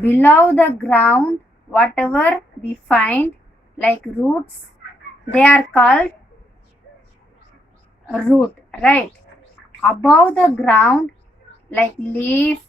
Below the ground, whatever we find like roots, they are called root, right? Above the ground, like leaf,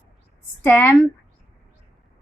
stem,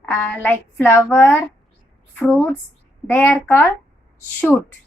like flower, fruits, they are called shoot.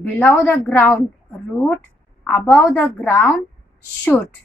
Below the ground, root. Above the ground, shoot.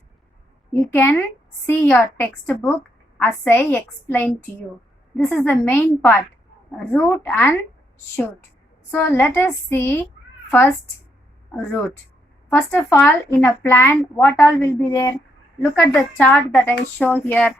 You can see your textbook as I explained to you. This is the main part, root and shoot. So let us see first root. First of all, in a plant, what all will be there? Look at the chart that I show here.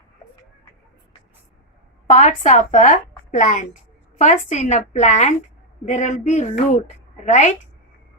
Parts of a plant. First, in a plant, there will be root, right?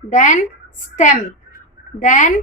Then stem, then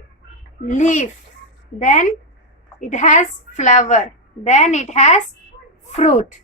leaf, then it has flower, then it has fruit.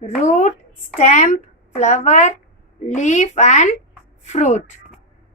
Root, stem, flower, leaf and fruit.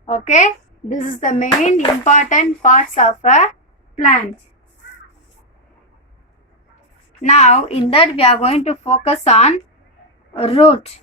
Okay, this is the main important parts of a plant. Now in that we are going to focus on root.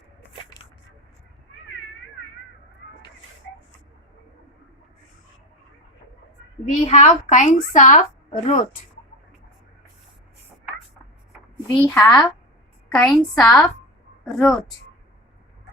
We have kinds of root. We have kinds of root.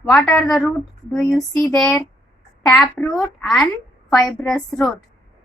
What are the root? Do you see there? Taproot and fibrous root.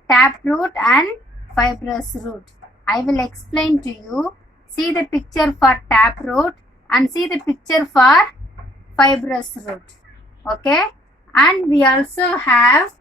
Taproot and fibrous root. I will explain to you. See the picture for taproot and see the picture for fibrous root. Okay? And we also have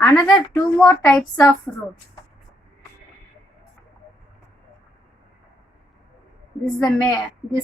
another two more types of root. This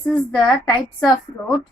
is the types of root: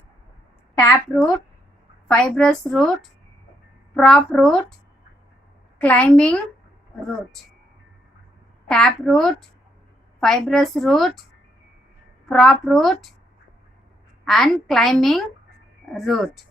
taproot, fibrous root, prop root, climbing root. Taproot, fibrous root, prop root and climbing root.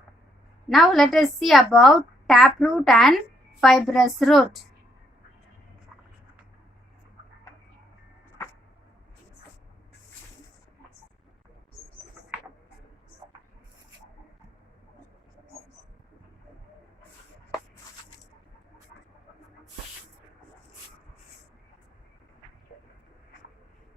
Now let us see about taproot and fibrous root.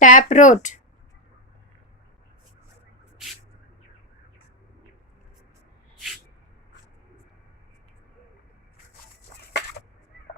Taproot.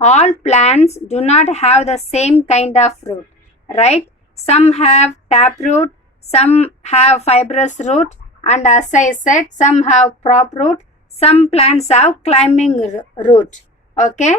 All plants do not have the same kind of root, right? Some have taproot, some have fibrous root, and as I said, some have prop root, some plants have climbing root. Okay?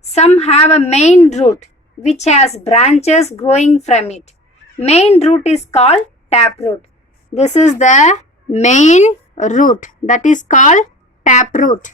Some have a main root which has branches growing from it. Main root is called taproot. This is the main root that is called taproot.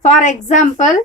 For example,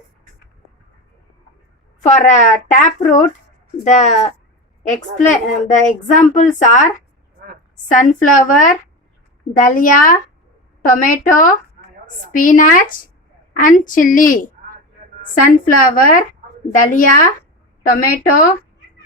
for a taproot, the examples are sunflower, dahlia, tomato, spinach and chili. Sunflower, dahlia, tomato,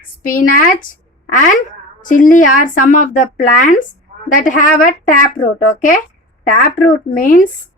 spinach and chili are some of the plants that have a taproot. Okay, taproot means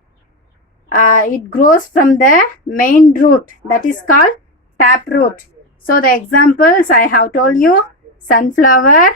it grows from the main root, that is called taproot. So the examples I have told you: sunflower,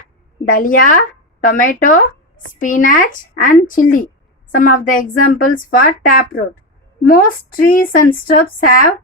dahlia, tomato, spinach and chili. Some of the examples for taproot. Most trees and shrubs have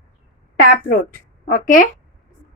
taproot. Okay,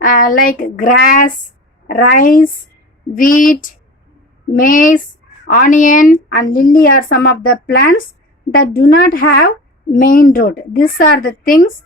like grass, rice, wheat, maize, onion and lily are some of the plants that do not have main root. These are the things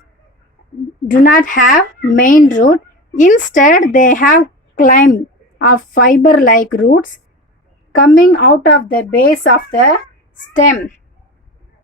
do not have main root. Instead, they have climb of fiber like roots coming out of the base of the stem.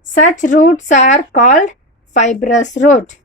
Such roots are called fibrous root.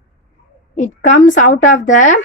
It comes out of the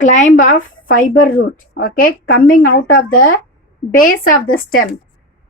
climb of fiber root. Okay, coming out of the base of the stem.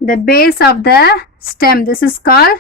The base of the stem. This is called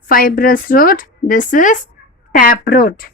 fibrous root. This is taproot.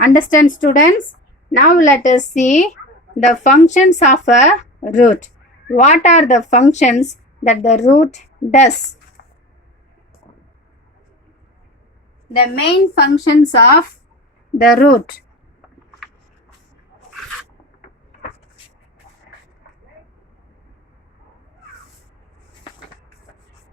Understand, students? Now let us see the functions of a root. What are the functions that the root does? The main functions of the root.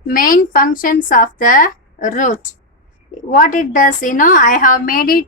Main functions of the root. What it does, I have made it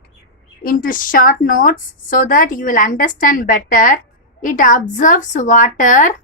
into short notes so that you will understand better. It absorbs water.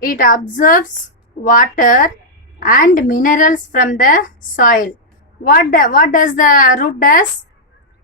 It absorbs water and minerals from the soil. What does the root does?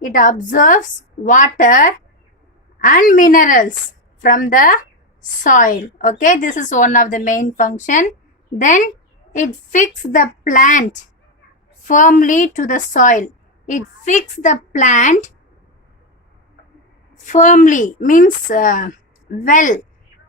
It absorbs water and minerals from the soil. Okay, this is one of the main function. Then it fixes the plant firmly to the soil. It fixes the plant firmly, means well,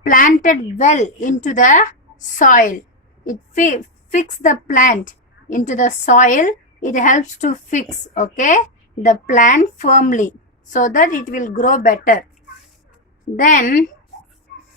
planted well into the soil. It fixes the plant into the soil. It helps to fix, okay, the plant firmly so that it will grow better. Then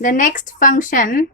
the next function,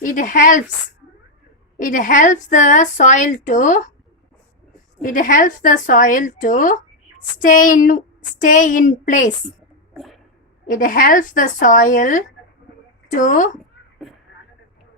it helps the soil to stay in place. It helps the soil to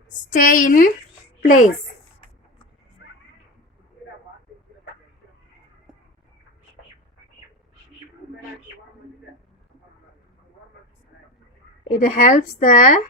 stay in place. It helps the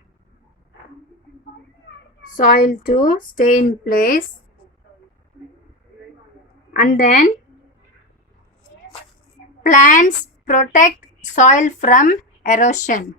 soil to stay in place. And then plants protect soil from erosion.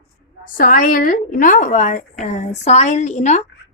Soil,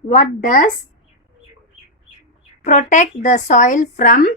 what does? Protect the soil from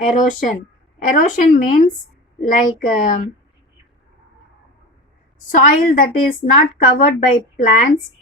erosion. Erosion means like soil that is not covered by plants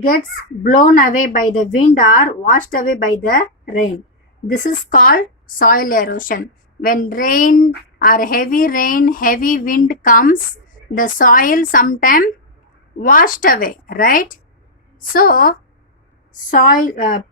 gets blown away by the wind or washed away by the rain. This is called soil erosion. When rain or heavy wind comes, the soil sometimes washed away, right? So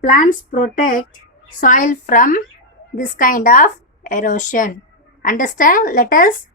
plants protect soil from this kind of erosion. Understand? Let us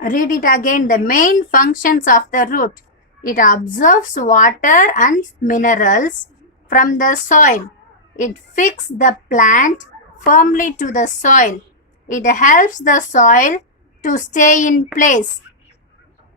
read it again. The main functions of the root. It absorbs water and minerals from the soil. It fixes the plant firmly to the soil. It helps the soil to stay in place.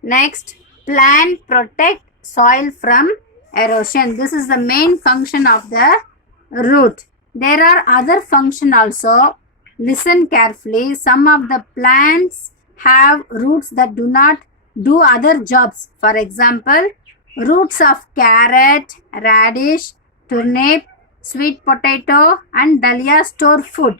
Next, plant protect soil from erosion. This is the main function of the root. There are other functions also. Listen carefully. Some of the plants have roots that do not do other jobs. For example, roots of carrot, radish, turnip, sweet potato and dahlia store food.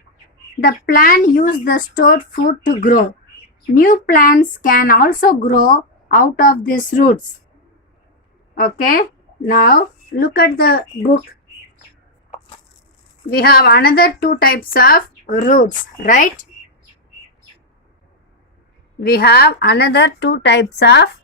The plant uses the stored food to grow. New plants can also grow out of these roots. Okay, now look at the book. We have another two types of roots, right? We have another two types of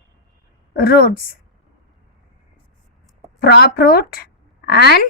roots. Prop root and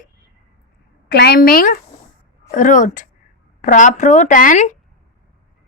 climbing root. Prop root and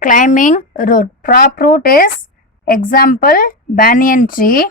climbing root. Prop root is example banyan tree,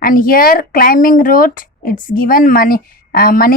and here climbing root, it's given money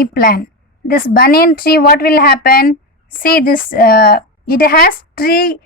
plant. This banyan tree, what will happen? See this, it has tree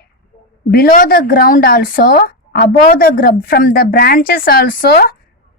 below the ground also, above the from the branches also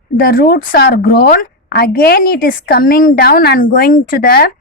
the roots are grown. Again it is coming down and going to the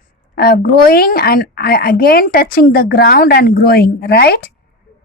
growing and again touching the ground and growing, right?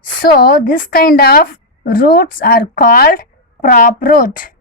So this kind of roots are called prop root.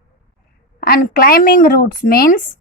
And climbing roots means,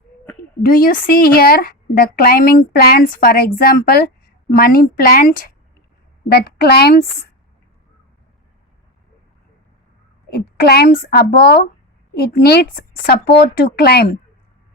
do you see here the climbing plants? For example, money plant that climbs, it climbs above, it needs support to climb.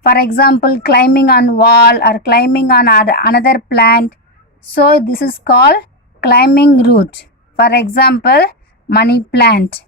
For example, climbing on wall or climbing on another plant. So this is called climbing root. For example, money plant.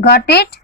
Got it?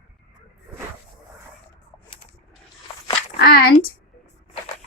And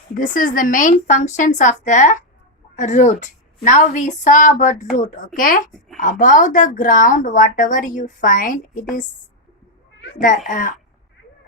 this is the main functions of the root. Now we saw about root, okay? Above the ground, whatever you find, it is the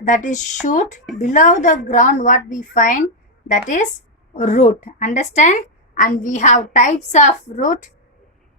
that is shoot. Below the ground, what we find, that is root. Understand? And we have types of root: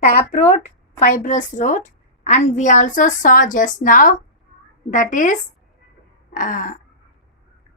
taproot, fibrous root, and we also saw just now, that is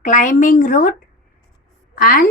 climbing root and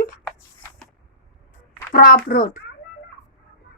prop root.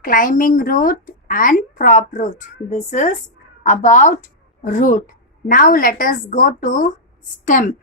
Climbing root and prop root. This is about root. Now let us go to stem.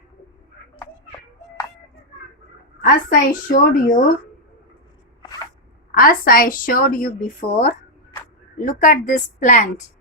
As I showed you before, look at this plant.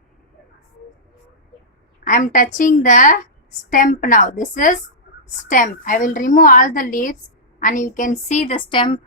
I am touching the stem now. This is stem. I will remove all the leaves and you can see the stem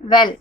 well.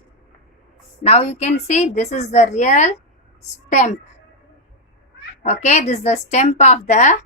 Now you can see this is the real stem. Okay, this is the stem of the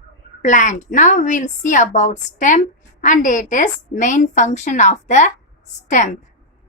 plant. Now we will see about stem, and it is main function of the stem.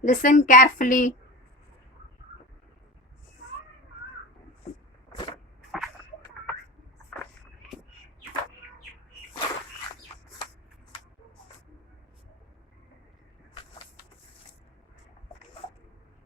Listen carefully.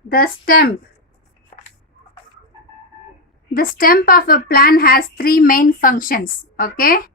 The stem. The stem of a plant has three main functions. Okay.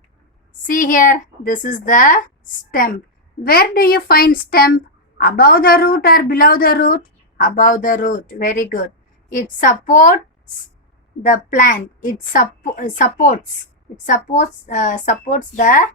See here, this is the stem. Where do you find stem? Above the root or below the root? Above the root. Very good. It supports the plant. It supports the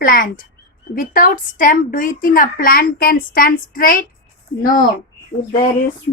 plant. Without stem, do you think a plant can stand straight? No. If there is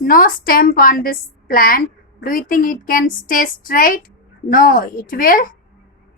no stem on this plant, do you think it can stay straight? No, it will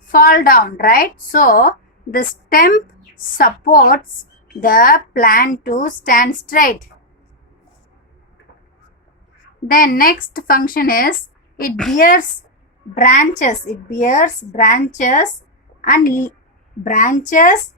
fall down, right? So the stem supports the plant to stand straight. Then next function is it bears branches. It bears branches,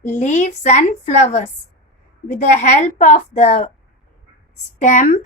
leaves and flowers. With the help of the stem,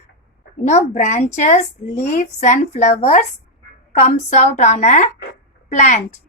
branches, leaves and flowers comes out on a plant.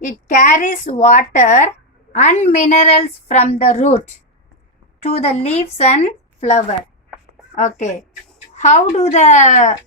It carries water and minerals from the root to the leaves and flower. Okay. How do the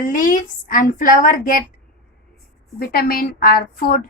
leaves and flower get vitamin or food?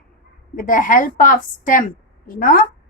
With the help of stem.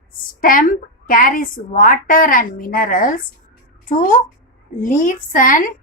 Stem carries water and minerals to leaves and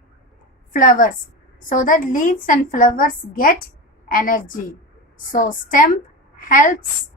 flowers, so that leaves and flowers get energy. So stem helps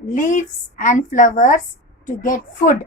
leaves and flowers to get food.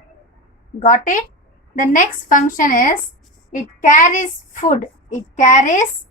Got it? The next function is it carries food. It carries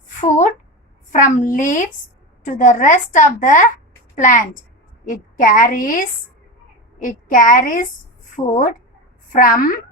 food from leaves to the rest of the plant. It carries food from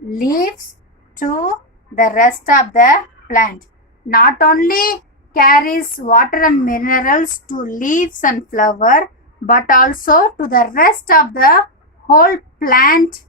leaves to the rest of the plant. Not only carries water and minerals to leaves and flower, but also to the rest of the whole plant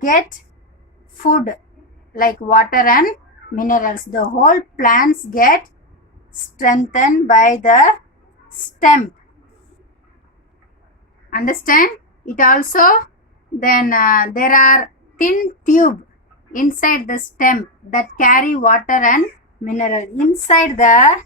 get food like water and minerals. The whole plants get strengthened by the stem. Understand? It also, then there are thin tube inside the stem that carry water and mineral. Inside the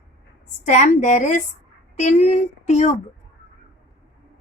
stem there is thin tube.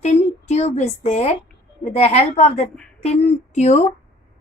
Thin tube is there. With the help of the thin tube,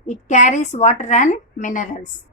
it carries water and minerals.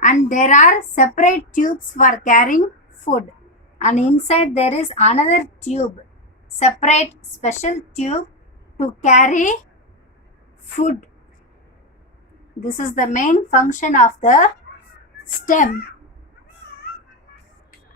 And there are separate tubes for carrying food. And inside there is another tube, separate special tube to carry food. This is the main function of the stem.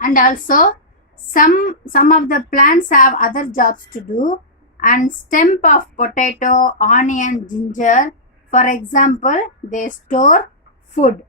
And also some of the plants have other jobs to do, and stem of potato, onion, ginger, for example, they store food.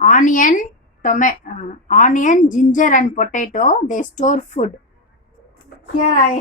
Onion, ginger and potato, they store food. Here I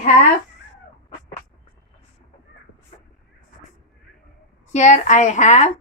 have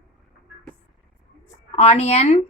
onion,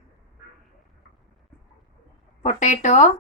potato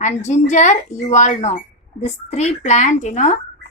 and ginger. You all know this three plant,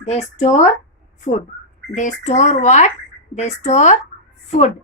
they store food. They store what? They store food.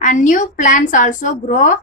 And new plants also grow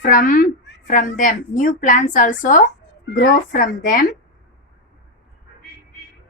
from them. New plants also grow from them.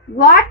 What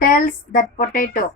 tells that potato?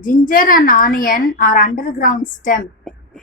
Ginger and onion are underground stem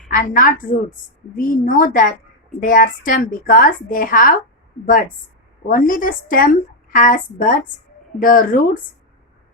and not roots. We know that they are stem because they have buds. Only the stem has buds. The roots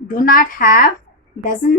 doesn't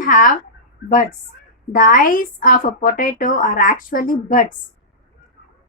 have buds. The eyes of a potato are actually buds.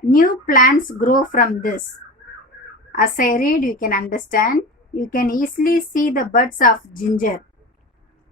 New plants grow from this. As I read, you can understand. You can easily see the buds of ginger.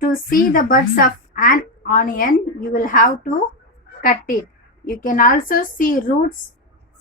To see the buds of an onion, you will have to cut it. You can also see roots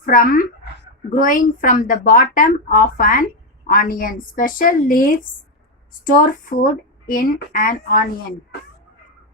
growing from the bottom of an onion. Special leaves store food in an onion.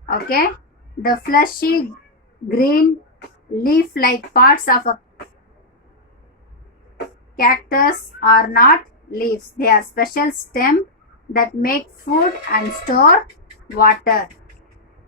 Okay. The fleshy green leaf-like parts of a cactus are not leaves. They are special stem that make food and store water.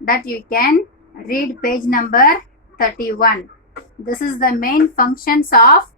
That you can read page number 31. This is the main functions of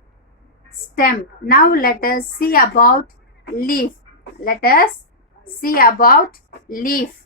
stem. Now let us see about leaf. Let us see about leaf.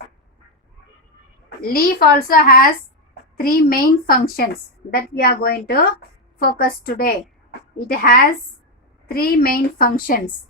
Leaf also has three main functions that we are going to focus today. It has three main functions.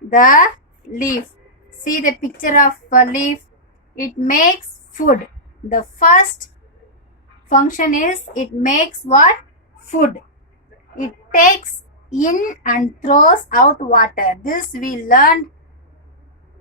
The leaf. See the picture of a leaf. It makes food. The first function is it makes what? Food. It takes in and throws out water. This we learned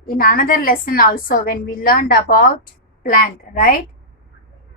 in another lesson also when we learned about plant, right?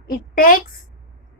It takes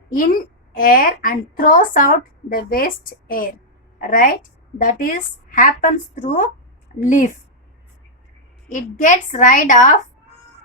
in air and throws out the waste air, right? That is happens through leaf. It gets rid of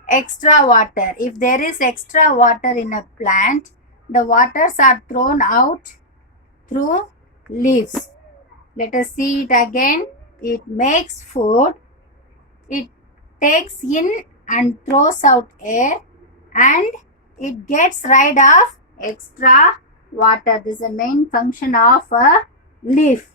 extra water. If there is extra water in a plant, the waters are thrown out through leaves. Let us see it again. It makes food. It takes in and throws out air, and it gets rid of extra water. This is the main function of a leaf.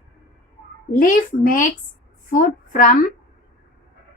Leaf makes food from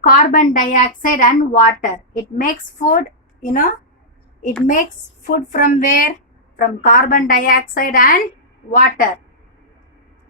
carbon dioxide and water. It makes food, it makes food from where? From carbon dioxide and water.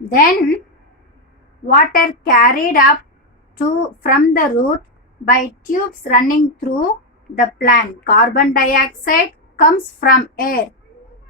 Then water carried up from the root by tubes running through the plant. Carbon dioxide comes from air.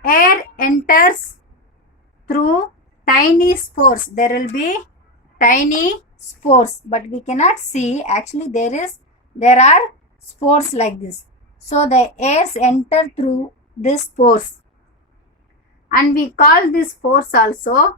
Air enters through tiny spores. There will be tiny spores, but we cannot see. Actually, there are spores like this. So the airs enter through these spores, and we call these spores also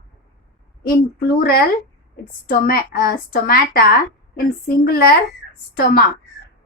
in plural it's stomata, in singular stoma.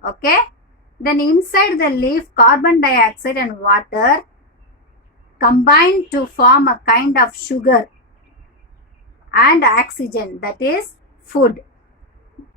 Okay. Then inside the leaf, carbon dioxide and water combine to form a kind of sugar and oxygen, that is food.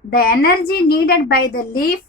The energy needed by the leaf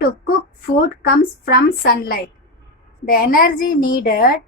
to cook food comes from sunlight. The energy needed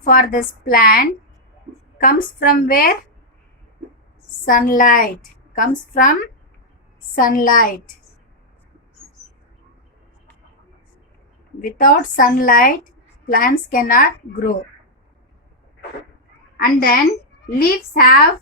for this plant comes from where? Sunlight. Comes from sunlight. Without sunlight, plants cannot grow. And then leaves have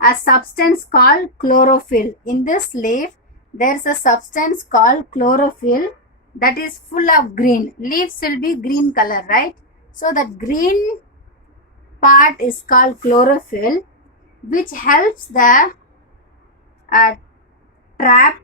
a substance called chlorophyll. In this leaf, there is a substance called chlorophyll that is full of green. Leaves will be green color, right? So that green part is called chlorophyll, which helps the trap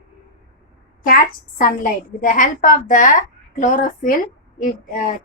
catch sunlight. With the help of the chlorophyll, it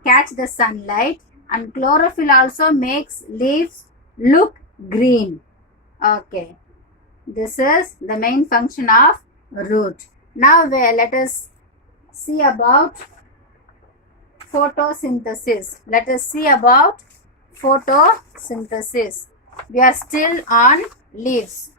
catch the sunlight, and chlorophyll also makes leaves look green. Okay, this is the main function of root. Now let us see about photosynthesis. Let us see about photosynthesis. We are still on leaves.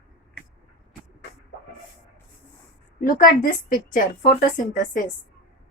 Look at this picture, photosynthesis.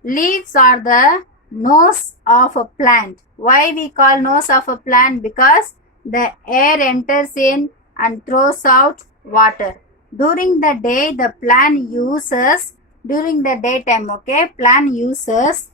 Leaves are the nose of a plant. Why we call nose of a plant? Because the air enters in and throws out water. During the day, the plant uses, during the daytime, okay, plant uses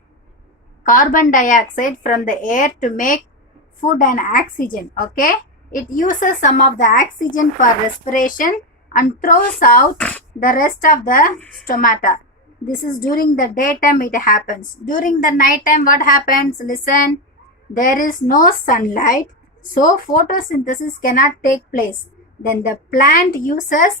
carbon dioxide from the air to make food and oxygen, okay. It uses some of the oxygen for respiration and throws out the rest of the stomata. This is during the daytime it happens. During the night time what happens? Listen, there is no sunlight, so photosynthesis cannot take place. Then the plant uses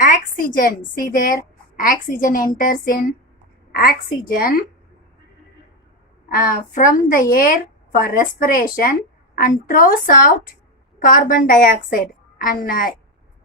oxygen. See there, oxygen enters in, oxygen from the air for respiration and throws out carbon dioxide. And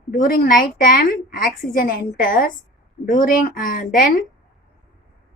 during night time oxygen enters, during then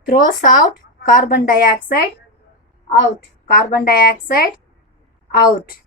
throws out carbon dioxide out, carbon dioxide out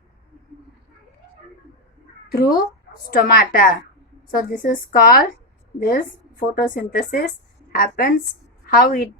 through stomata. So this is called, this photosynthesis happens, how it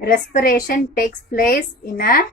respiration takes place in a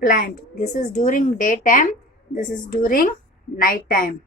plant. This is during daytime, this is during night time.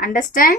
Understand?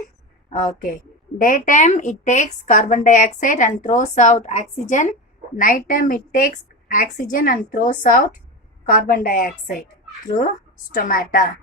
Okay. Daytime it takes carbon dioxide and throws out oxygen. Nighttime it takes oxygen and throws out carbon dioxide through stomata.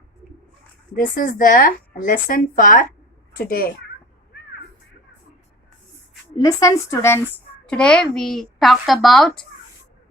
This is the lesson for today. Listen students, today we talked about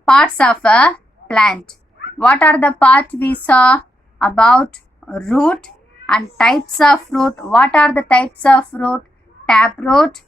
parts of a plant. What are the parts we saw? About root and types of root. What are the types of root? Taproot,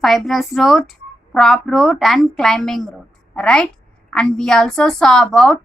fibrous root, crop root and climbing root, right? And we also saw about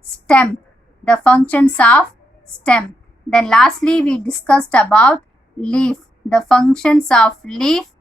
stem, the functions of stem. Then lastly we discussed about leaf, the functions of leaf,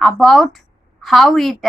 about how it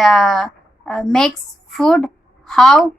makes food, how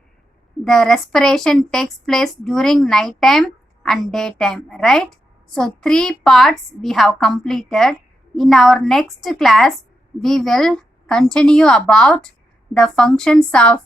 the respiration takes place during night time and daytime, right? So 3 parts we have completed. In our next class we will continue about the functions of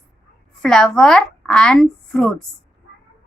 flower and fruits,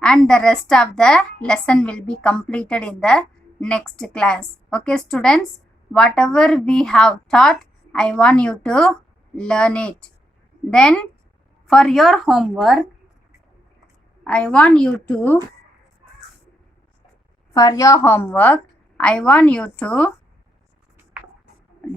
and the rest of the lesson will be completed in the next class. Okay students, whatever we have taught, I want you to learn it. Then for your homework, I want you to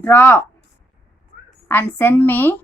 draw and send me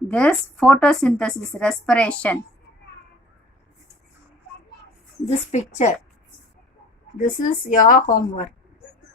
this photosynthesis respiration. This picture, this is your homework.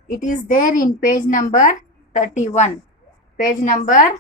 It is there in page number 31. Page number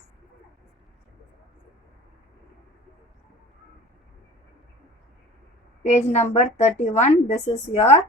31. This is your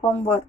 homework.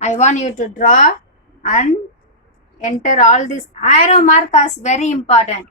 I want you to draw and enter all this. Arrow mark is very important.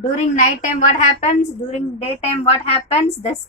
During night time what happens? During daytime what happens? This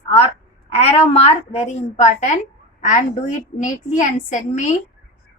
arrow mark very important, and do it neatly and send me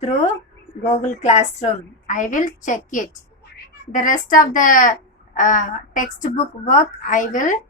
through Google Classroom. I will check it. The rest of the textbook work I will,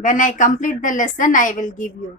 when I complete the lesson, I will give you.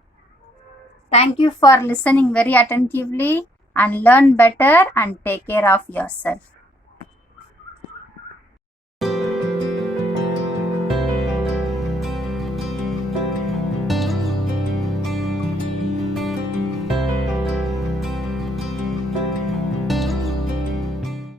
Thank you for listening very attentively, and learn better and take care of yourself.